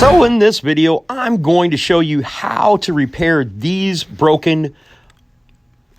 So in this video, I'm going to show you how to repair these broken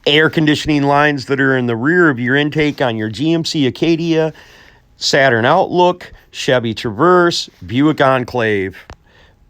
air conditioning lines that are in the rear of your intake on your GMC Acadia, Saturn Outlook, Chevy Traverse, Buick Enclave.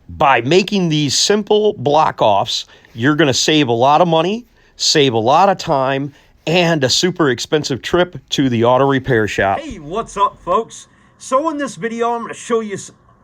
By making these simple block-offs, you're going to save a lot of money, save a lot of time, and a super expensive trip to the auto repair shop. Hey, what's up, folks? So in this video, I'm going to show you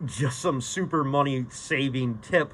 just some super money saving tip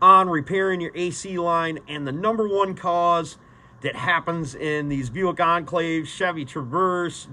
on repairing your AC line. And the number one cause that happens in these Buick Enclaves, Chevy Traverse,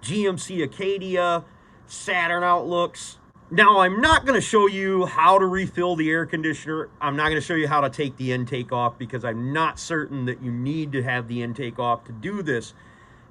GMC Acadia, Saturn Outlooks. Now, I'm not going to show you how to refill the air conditioner. I'm not going to show you how to take the intake off because I'm not certain that you need to have the intake off to do this.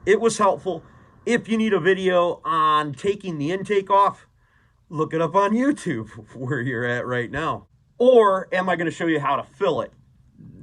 It was helpful. If you need a video on taking the intake off, look it up on YouTube where you're at right now. Or am I going to show you how to fill it?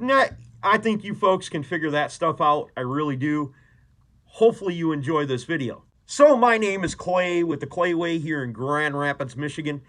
Nah, I think you folks can figure that stuff out. I really do. Hopefully you enjoy this video. So my name is Clay with the Clay Way here in Grand Rapids, Michigan.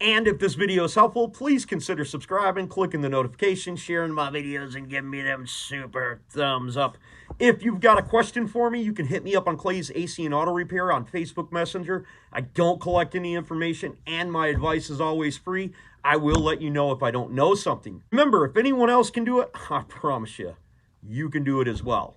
And if this video is helpful, please consider subscribing, clicking the notification, sharing my videos, and giving me them super thumbs up. If you've got a question for me, you can hit me up on Clay's AC and Auto Repair on Facebook Messenger. I don't collect any information, and my advice is always free. I will let you know if I don't know something. Remember, if anyone else can do it, I promise you, you can do it as well.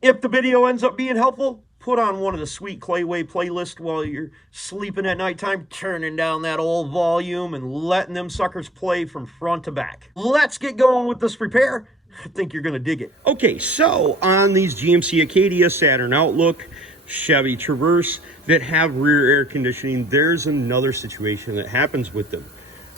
If the video ends up being helpful, put on one of the sweet Clayway playlists while you're sleeping at nighttime, turning down that old volume and letting them suckers play from front to back. Let's get going with this repair. I think you're going to dig it. Okay, so on these GMC Acadia, Saturn Outlook, Chevy Traverse that have rear air conditioning, there's another situation that happens with them.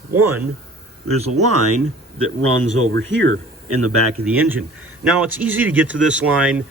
One, there's a line that runs over here in the back of the engine. Now, it's easy to get to this line.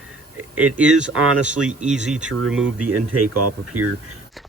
It is honestly easy to remove the intake off of here.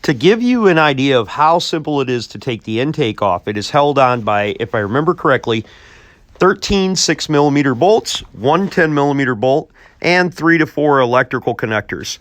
To give you an idea of how simple it is to take the intake off, it is held on by, if I remember correctly, 13 6mm bolts, one 10mm bolt, and 3 to 4 electrical connectors.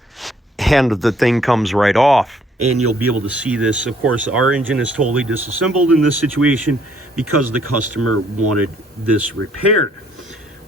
And the thing comes right off. And you'll be able to see this. Of course, our engine is totally disassembled in this situation because the customer wanted this repaired.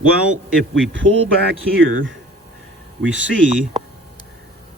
Well, if we pull back here, we see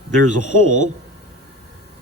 there's a hole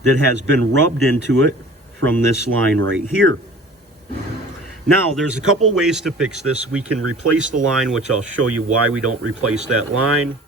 that has been rubbed into it from this line right here. Now, there's a couple ways to fix this. We can replace the line, which I'll show you why we don't replace that line.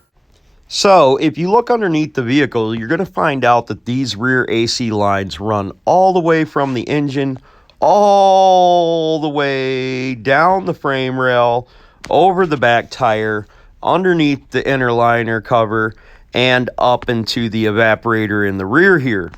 So, if you look underneath the vehicle, you're going to find out that these rear AC lines run all the way from the engine, all the way down the frame rail, over the back tire, underneath the inner liner cover, and up into the evaporator in the rear here.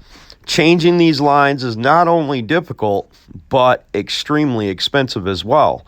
Changing these lines is not only difficult, but extremely expensive as well.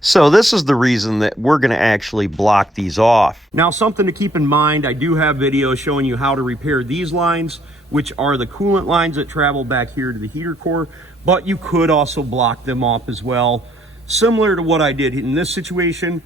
So this is the reason that we're going to actually block these off. Now, something to keep in mind, I do have videos showing you how to repair these lines, which are the coolant lines that travel back here to the heater core, but you could also block them off as well, similar to what I did in this situation,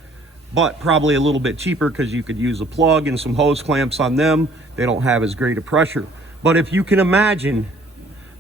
but probably a little bit cheaper because you could use a plug and some hose clamps on them. They don't have as great a pressure. But if you can imagine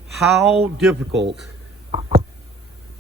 how difficult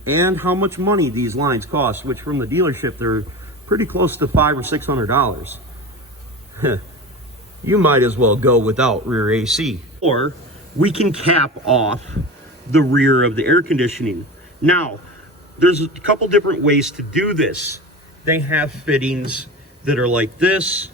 and how much money these lines cost, which from the dealership, they're pretty close to $500 or $600. You might as well go without rear AC. Or we can cap off the rear of the air conditioning. Now, there's a couple different ways to do this. They have fittings that are like this,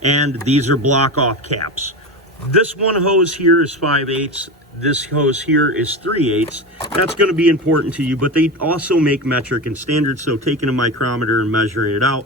and these are block-off caps. This one hose here is 5/8. This hose here is 3/8. That's going to be important to you, but they also make metric and standard, so taking a micrometer and measuring it out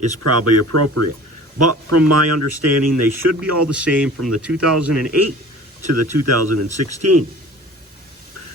is probably appropriate. But from my understanding, they should be all the same from the 2008 to the 2016.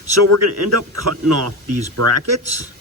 So we're going to end up cutting off these brackets,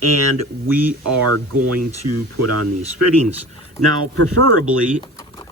and we are going to put on these fittings. Now, preferably,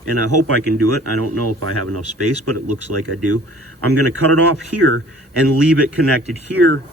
and I hope I can do it. I don't know if I have enough space, but it looks like I do. I'm going to cut it off here and leave it connected here,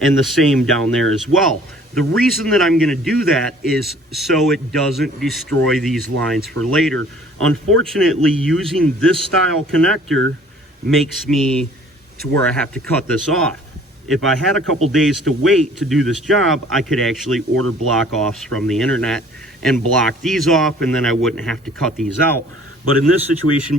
and the same down there as well. The reason that I'm going to do that is so it doesn't destroy these lines for later. Unfortunately, using this style connector makes me to where I have to cut this off. if I had a couple days to wait to do this job, I could actually order block offs from the internet and block these off, and then I wouldn't have to cut these out. But in this situation,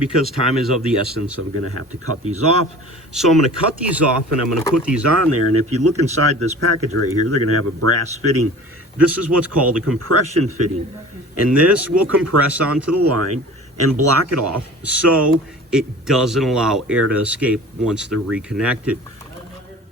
because time is of the essence, I'm gonna have to cut these off. So I'm gonna cut these off and I'm gonna put these on there. And if you look inside this package right here, they're gonna have a brass fitting. This is what's called a compression fitting. And this will compress onto the line and block it off so it doesn't allow air to escape once they're reconnected.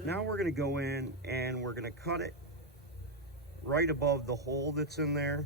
Now we're gonna go in and we're gonna cut it right above the hole that's in there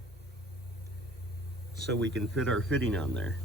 so we can fit our fitting on there.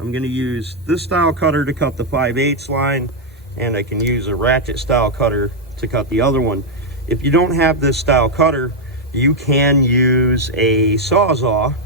I'm gonna use this style cutter to cut the 5/8 line, and I can use a ratchet style cutter to cut the other one. If you don't have this style cutter, you can use a Sawzall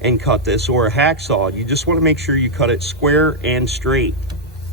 and cut this, or a hacksaw. You just wanna make sure you cut it square and straight.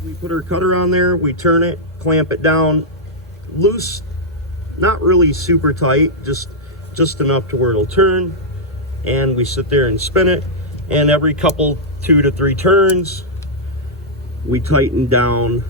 We put our cutter on there, we turn it, clamp it down, loose, not really super tight, just enough to where it'll turn, and we sit there and spin it, and every couple 2 to 3 turns we tighten down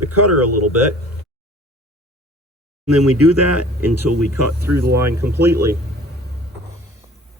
the cutter a little bit, and then we do that until we cut through the line completely.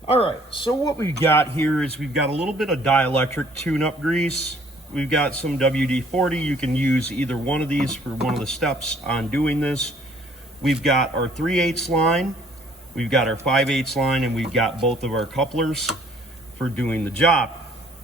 All right, so what we've got here is we've got a little bit of dielectric tune-up grease. We've got some WD-40. You can use either one of these for one of the steps on doing this. We've got our 3/8 line, we've got our 5/8 line, and we've got both of our couplers for doing the job.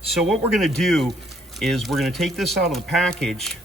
So what we're gonna do is we're gonna take this out of the package,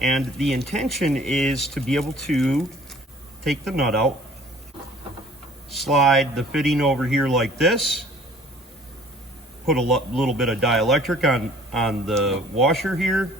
and the intention is to be able to take the nut out, slide the fitting over here like this, put a little bit of dielectric on the washer here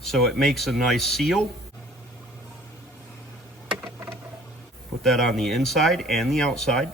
so it makes a nice seal. Put that on the inside and the outside,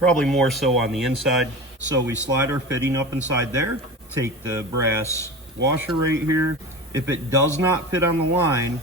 probably more so on the inside. So we slide our fitting up inside there, take the brass washer right here. If it does not fit on the line,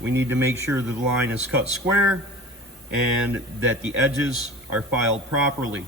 we need to make sure that the line is cut square and that the edges are filed properly.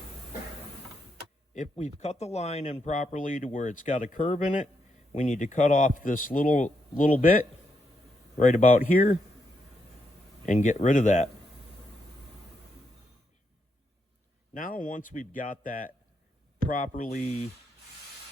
If we've cut the line in properly to where it's got a curve in it, we need to cut off this little bit right about here and get rid of that. Now, once we've got that properly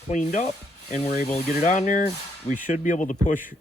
cleaned up and we're able to get it on there, we should be able to push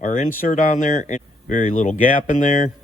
our insert on there, and very little gap in there.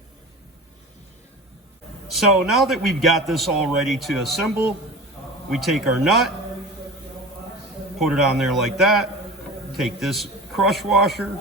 So now that we've got this all ready to assemble, we take our nut, put it on there like that, take this crush washer,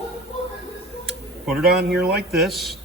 put it on here like this,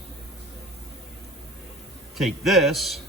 take this,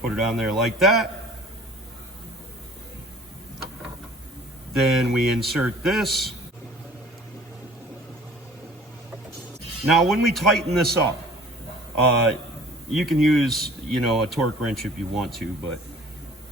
put it on there like that, then we insert this. Now when we tighten this up, you can use, a torque wrench if you want to, but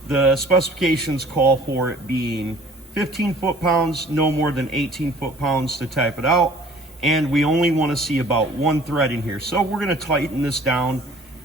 the specifications call for it being 15 foot-pounds, no more than 18 foot-pounds to type it out, and we only want to see about 1 thread in here. So we're going to tighten this down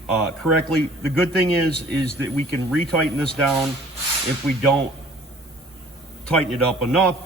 correctly. The good thing is that we can retighten this down if we don't tighten it up enough.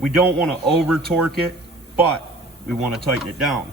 We don't want to over torque it, but we want to tighten it down.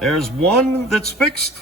There's one that's fixed.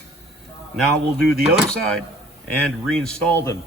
Now we'll do the other side and reinstall them.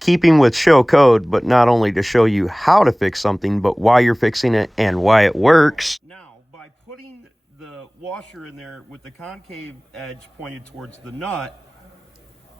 Keeping with show code, but not only to show you how to fix something, but why you're fixing it and why it works. Now, by putting the washer in there with the concave edge pointed towards the nut,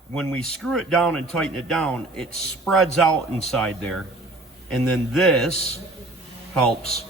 when we screw it down and tighten it down, it spreads out inside there. And then this helps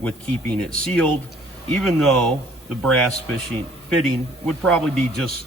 with keeping it sealed, even though the brass fitting would probably be just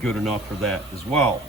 good enough for that as well.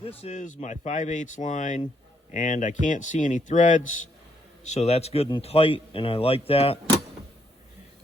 This is my 5/8 line, and I can't see any threads, so that's good and tight, and I like that.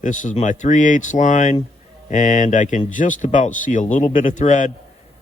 This is my 3/8 line, and I can just about see a little bit of thread,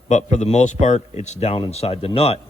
but for the most part, it's down inside the nut.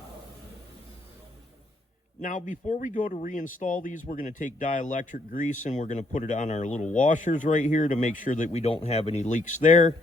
Now, before we go to reinstall these, we're going to take dielectric grease and we're going to put it on our little washers right here to make sure that we don't have any leaks there.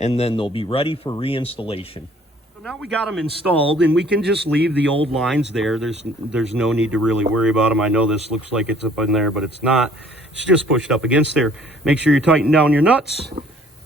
And then they'll be ready for reinstallation. So now we got them installed, and we can just leave the old lines there. There's no need to really worry about them. I know this looks like it's up in there, but it's not. It's just pushed up against there. Make sure you tighten down your nuts.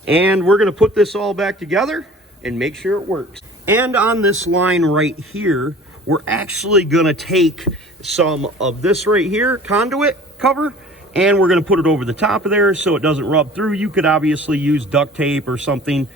And we're going to put this all back together and make sure it works. And on this line right here, we're actually going to take some of this right here, conduit cover, and we're going to put it over the top of there so it doesn't rub through. You could obviously use duct tape or something,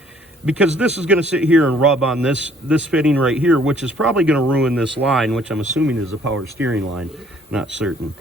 because this is going to sit here and rub on this fitting right here, which is probably going to ruin this line, which I'm assuming is a power steering line. Not certain.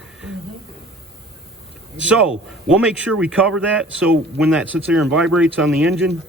So we'll make sure we cover that so when that sits there and vibrates on the engine,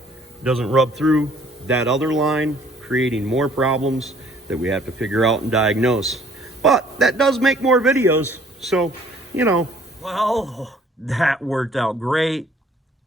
it doesn't rub through that other line, creating more problems that we have to figure out and diagnose. But that does make more videos, so, you know. Well, that worked out great.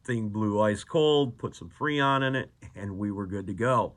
Thing blew ice cold, put some Freon in it, and we were good to go.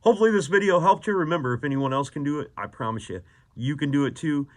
Hopefully this video helped you. Remember, if anyone else can do it, I promise you, you can do it too.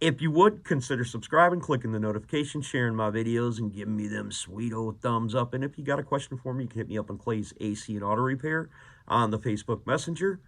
If you would, consider subscribing, clicking the notification, sharing my videos, and giving me them sweet old thumbs up. And if you got a question for me, you can hit me up on Clay's AC and Auto Repair on the Facebook Messenger.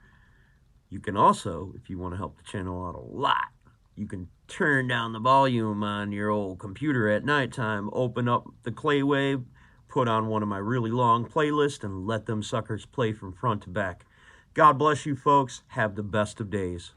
You can also, if you want to help the channel out a lot, you can turn down the volume on your old computer at nighttime, open up the Clay Wave, put on one of my really long playlists, and let them suckers play from front to back. God bless you folks. Have the best of days.